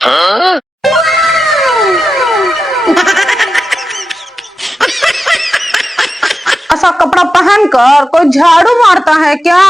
ऐसा कपड़ा पहनकर कोई झाड़ू मारता है क्या?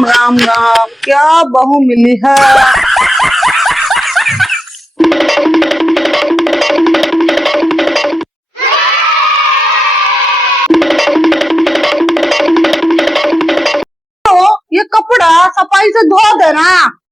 राम राम, क्या बहू मिली है। तो ये कपड़ा सफाई से धो देना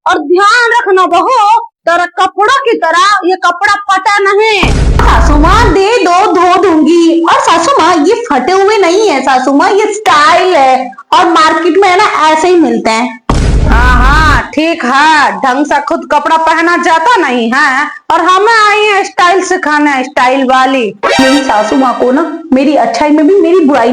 और ध्यान रखना बहू, तेरा कपड़ा की तरह ये कपड़ा फटा नहीं। सासू माँ दे दो, धो दूंगी। और सासू माँ ये फटे हुए नहीं है सासू माँ, ये स्टाइल है और मार्केट में है ना ऐसे ही मिलते हैं। हाँ हाँ ठीक है, ढंग से खुद कपड़ा पहना जाता नहीं है और हमें आई है स्टाइल सिखाने, स्टाइल वाली। मेरी सासू माँ को ना मेरी अच्छाई में भी मेरी बुराई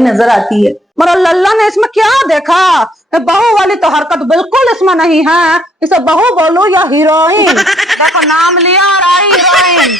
नजर आती है। मेरा लल्ला ने इसमें क्या देखा? बहू वाली तो हरकत बिल्कुल इसमें नहीं है। इसे बहू बोलो या हीरोइन? देखो नाम लिया और आई हीरोइन।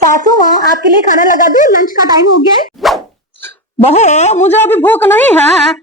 सासू माँ आपके लिए खाना लगा दी, लंच का टाइम हो गया है। बहू मुझे अभी भूख नहीं है,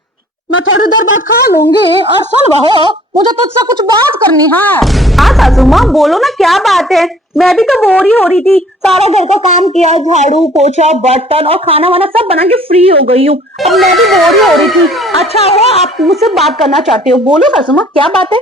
मैं थोड़ी देर बाद खा लूंगी। और सुन बहू, मुझे तुझसे कुछ बात करनी है। हाँ सासू माँ बोलो ना, क्या बात है। मैं भी तो बोर ही हो रही थी, सारा घर का काम किया, झाड़ू पोछा बर्तन और खाना वाना सब बना के फ्री हो गई हूँ। अब मैं भी बोर ही हो रही थी। अच्छा हुआ आप मुझसे बात करना चाहते हो, बोलो सासू माँ क्या बात है।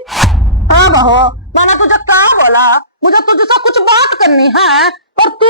हाँ बहू, मैंने तुझे क्या बोला, मुझे तुझसे कुछ बात करनी है, पर तू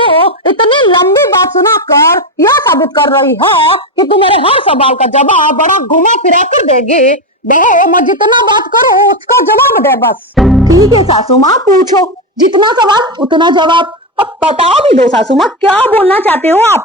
इतनी लंबी बात सुना कर यह साबित कर रही है कि तू मेरे हर सवाल का जवाब बड़ा घुमा फिरा कर देगी। बहू मैं जितना बात करूँ उसका जवाब दे बस। ठीक है सासू माँ पूछो, जितना सवाल उतना जवाब। अब बता भी दो सासू माँ, क्या बोलना चाहते हो आप।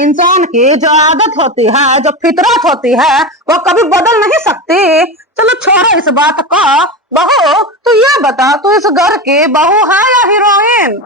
इंसान की जो आदत होती है, जो फितरत होती है, वो कभी बदल नहीं सकती। चलो छोड़ो इस बात का। बहू तू ये बता, तू इस घर की बहू है या हीरोइन?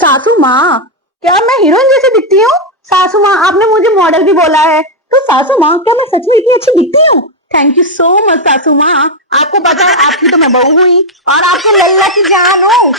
सासू माँ क्या मैं हीरोइन जैसे दिखती हूँ? सासू माँ आपने मुझे मॉडल भी बोला है, तो सासू माँ क्या मैं सच में इतनी अच्छी दिखती हूँ? थैंक यू सो मच सासू माँ। आपको पता है आपकी तो मैं बहू हुई और आपके लल्ला की जान हूँ।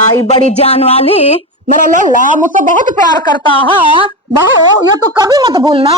आई बड़ी जान वाली। मेरा लल्ला मुझसे बहुत प्यार करता है बहू, ये तो कभी मत भूलना।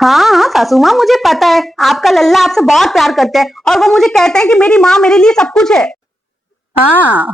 हाँ हाँ सासू माँ मुझे पता है, आपका लल्ला आपसे बहुत प्यार करता है और वो मुझे कहते हैं कि मेरी माँ मेरे लिए सब कुछ है। हाँ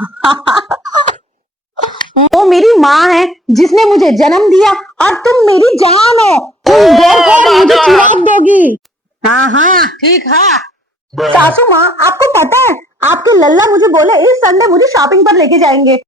वो मेरी माँ है जिसने मुझे जन्म दिया और तुम मेरी जान हो। तुम घर पर मुझे चिराग दोगी। हाँ हाँ ठीक है। सासू माँ आपको पता है, आपके लल्ला मुझे बोले इस संडे मुझे शॉपिंग पर लेके जाएंगे।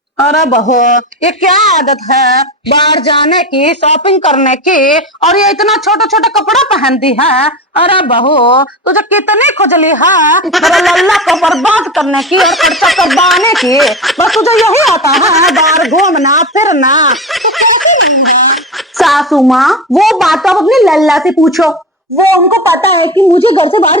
अरे बहू ये क्या आदत है बाहर जाने की, शॉपिंग करने की, और ये इतना छोटा छोटा कपड़ा पहनती है। अरे बहू तुझे कितनी खुजली है मेरे लल्ला को बर्बाद करने की और खर्चा करवाने की। बस तुझे यही आता है बाहर घूमना फिरना, तो कैसे नहीं है? सासू माँ वो बात तो आप अपने लल्ला से पूछो, वो उनको पता है कि मुझे घर से बाहर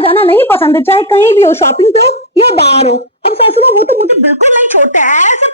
जाना नहीं पसंद है, चाहे कहीं भी हो, शॉपिंग पे हो या बाहर हो। अब सासू माँ वो तो मुझे बिल्कुल नहीं छोड़ते, ऐसे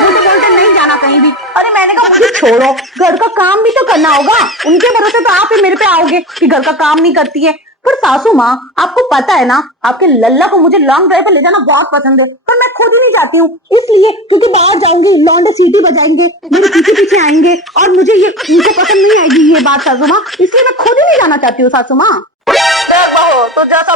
मुझे बोलते नहीं जाना कहीं भी। अरे मैंने कहा मुझे छोड़ो, घर का काम भी तो करना होगा। उनके भरोसे तो आप ही मेरे पे आओगे कि घर का काम नहीं करती है। पर सासू माँ आपको पता है ना, आपके लल्ला को मुझे लॉन्ग ड्राइव पर ले जाना बहुत पसंद है, पर मैं खुद ही नहीं जाती हूँ इसलिए, क्योंकि बाहर जाऊंगी लौंडे सीटी बजाएंगे, मेरे पीछे पीछे आएंगे और मुझे ये उनको पसंद नहीं आएगी ये बात सासू माँ, इसलिए मैं खुद ही नहीं जाना चाहती हूँ सासू माँ। बहू तू जैसा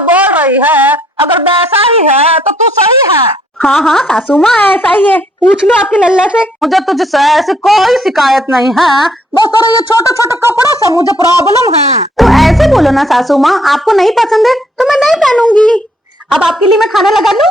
बोल रही है अगर वैसा ही है तो तू सही है। हाँ हाँ सासू माँ ऐसा ही है, पूछ लो आपके लल्ला से। मुझे तुझसे ऐसी कोई शिकायत नहीं है, बस तेरा ये छोटे छोटे कपड़ों से मुझे प्रॉब्लम है। तो ऐसे बोलो ना सासू माँ, आपको नहीं पसंद है तो मैं नहीं पहनूंगी। अब आपके लिए मैं खाना लगा दूं?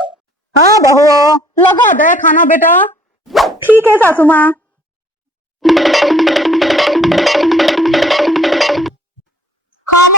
हाँ बहू लगा दे खाना बेटा। ठीक है सासू माँ।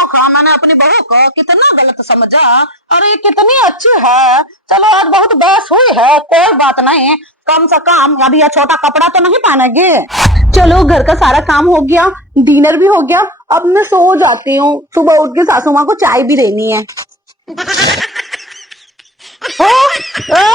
खाना मैंने अपनी बहू को कितना गलत समझा और ये कितनी अच्छी है। चलो आज बहुत बहस हुई है, कोई बात नहीं, कम से कम अभी यह छोटा कपड़ा तो नहीं पहनेगी। चलो घर का सारा काम हो गया, डिनर भी हो गया, अब मैं सो जाती हूँ, सुबह उठ के सासू माँ को चाय भी देनी है।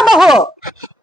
बहू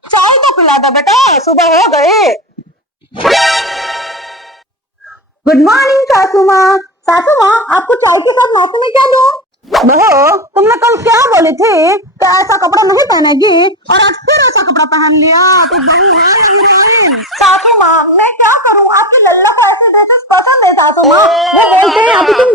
चाय तो पिला दो बेटा, सुबह हो गई। गुड मॉर्निंग सासू माँ। सासू माँ आपको चाय के साथ नाश्ते में क्या दूं? बहू तुमने कल क्या बोली थी कि ऐसा कपड़ा नहीं पहनेगी और आज फिर ऐसा कपड़ा पहन लिया, तो बहू है हीरोइन। सासू माँ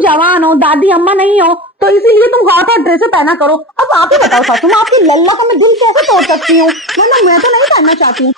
जवान हो, दादी अम्मा नहीं हो, तो इसीलिए तुम हॉट हॉट ड्रेसें पहना करो। अब आप ही बताओ सासू माँ, आपकी लल्ला का मैं दिल कैसे तोड़ सकती हूँ? मतलब मैं तो नहीं पहनना चाहती हूँ।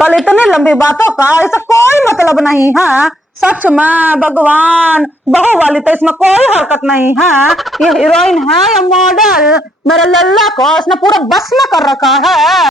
कल इतने लंबी बातों का ऐसा कोई मतलब नहीं है। सच में भगवान, बहू वाली तो इसमें कोई हरकत नहीं है। ये हीरोइन है या मॉडल? मेरे लल्ला को इसने पूरा बस में कर रखा है।